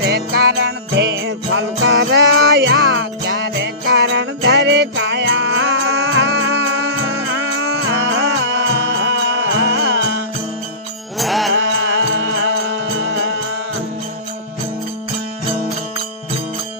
क्यारे कारण थे फल कर आया क्यारे कारण धरे काया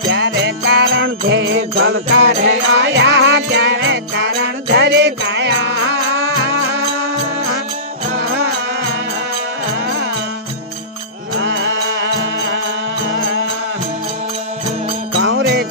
क्यारे कारण थे फल कर आया क्यारे कारण धरे काया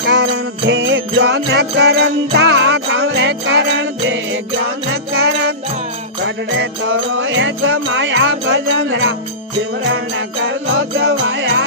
कारण थे ज्ञान करंता कौरे कारण थे ज्ञान करंता कटड़े तो रोए तो माया भजन रा सिमरन कर लो जवाया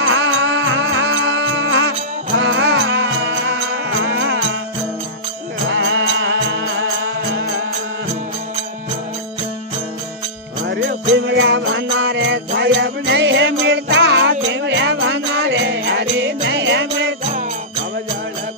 अरे सिमरिया भनारे साहेब नहीं है मिलता सिमरिया भनारे हरी नहीं है मिलता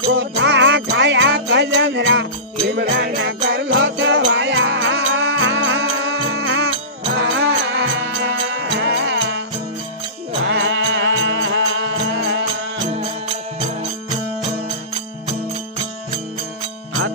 कोथा खाया भजन रा सिमरन कर लो जवाया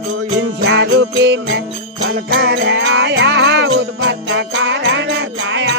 तो हिंसा रूपी में फल कर आया उत्पत्त कारण काया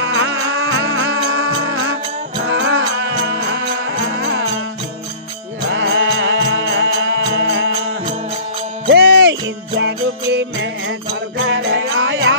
रूपी में फल कर आया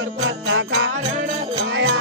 उत्पत्त कारण काया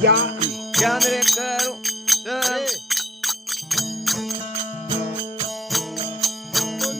ज्ञान करो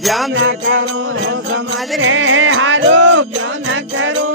ज्ञान करो समझ रे हारो ज्ञान करो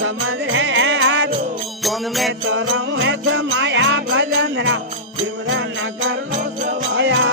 समझ रे हारो कौन में तो रहूं है तो माया भजन रा सिमरन कर लो सवाया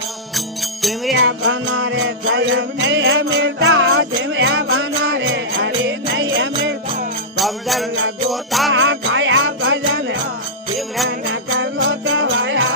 सिमरिया बना रे साहेब नहीं है मिलता सिमरिया बना रे हरी नहीं है मिलता बबदल गोता खाया भजन रा सिमरन कर लो सवाया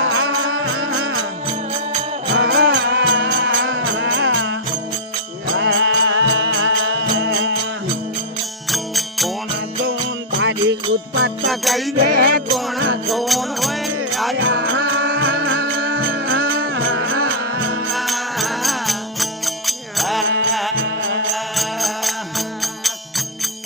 उत्पत्त कई दे कोण सोन होए आया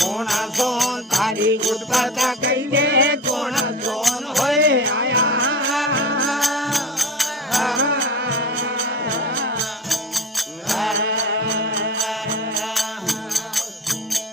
कोण सोन थारी उत्पत्त कई दे कोण सोन होए आया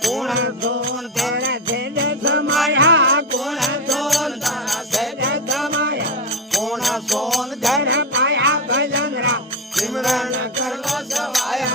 कोण सोन तेरे थे समाया कोण सोन तारा से समाया कोण सोन घर पाया भजन रा सिमरन कर लो सवाया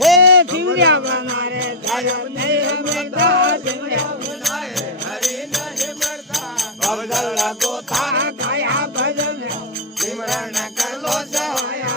हे सिमरिया बना रे साहेब नहीं मिलता सिमरिया बना रे हरी नहीं मिलता बबदल गोता खाया भजन रा सिमरन कर लो सवाया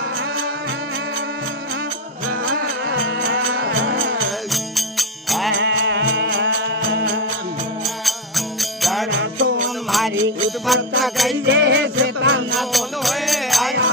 सोन मारी उत्पत्त कई दे शैतान सोन होए आया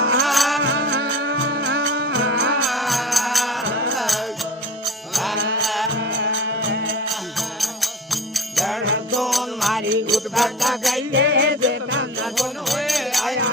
सोन मारी उत्पत्त कई दे शैतान सोन होए आया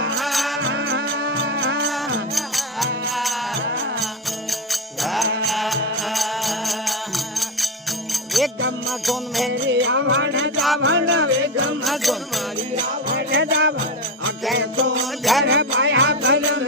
वेगम सोन मेरी आवण दावण वेगम सोन मारी आवण दावण अगे तो घर पाया भजन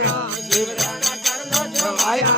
सिमरन कर लो सवाया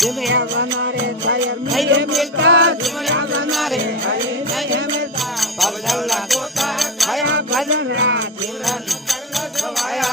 सिमरिया बना रे साहेब नहीं मिलता सिमरिया बना रे हरी नहीं मिलता बबदल गोता खाया भजन रा सिमरन कर लो सवाया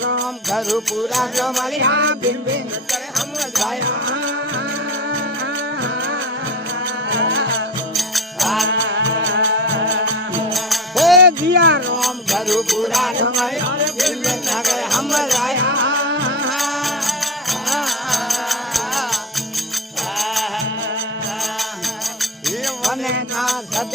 राम घर पूरा जमलिया बिन बिन करे हम जाया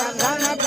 બંધન